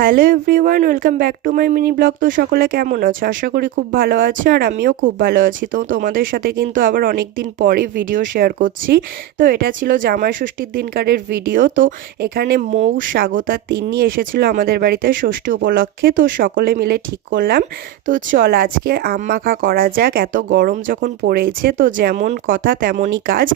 Hello everyone, welcome back to my mini blog. তো সকলে কেমন আছো? আশা করি খুব ভালো আছে, আর আমিও খুব ভালো আছি। তো তোমাদের সাথে কিন্তু আবার অনেক দিন পরে ভিডিও শেয়ার করছি। তো এটা ছিল জামাই ষষ্ঠীর দিনকারের ভিডিও। তো এখানে মৌ, স্বাগতা, তিন্নি এসেছিল আমাদের বাড়িতে ষষ্ঠী উপলক্ষে। তো সকলে মিলে ঠিক করলাম, তো চল আজকে আম মাখা করা যাক। এত গরম যখন পড়েছে, তো যেমন কথা তেমনই কাজ।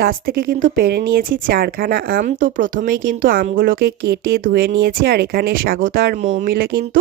গাছ থেকে কিন্তু পেড়ে নিয়েছি 4খানা আম। তো প্রথমেই কিন্তু আমগুলোকে কেটে ধুয়ে নিয়েছি, আর এখানে স্বাগতা আর মৌ মিলে কিন্তু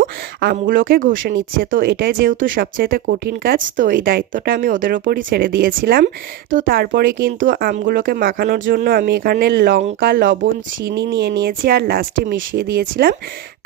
আমগুলোকে ঘষে নিচ্ছে। তো এটাই যেহেতু সবচাইতে কঠিন কাজ, তো এই দায়িত্বটা আমি ওদের ওপরই ছেড়ে দিয়েছিলাম। তো তারপরে কিন্তু আমগুলোকে মাখানোর জন্য আমি এখানে লঙ্কা, লবণ, চিনি নিয়ে নিয়েছি, আর লাস্টে মিশিয়ে দিয়েছিলাম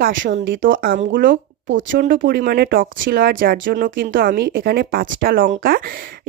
কাসন্দি। তো আমগুলো প্রচণ্ড পরিমাণে টক ছিল, আর যার জন্য কিন্তু আমি এখানে 5টা লঙ্কা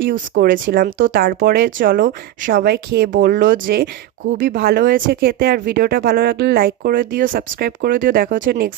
ইউজ করেছিলাম। তো তারপরে চলো, সবাই খেয়ে বলল যে খুবই ভালো হয়েছে খেতে। আর ভিডিওটা ভালো লাগলে লাইক করে দিও, সাবস্ক্রাইব করে দিও। দেখা হচ্ছে নেক্সট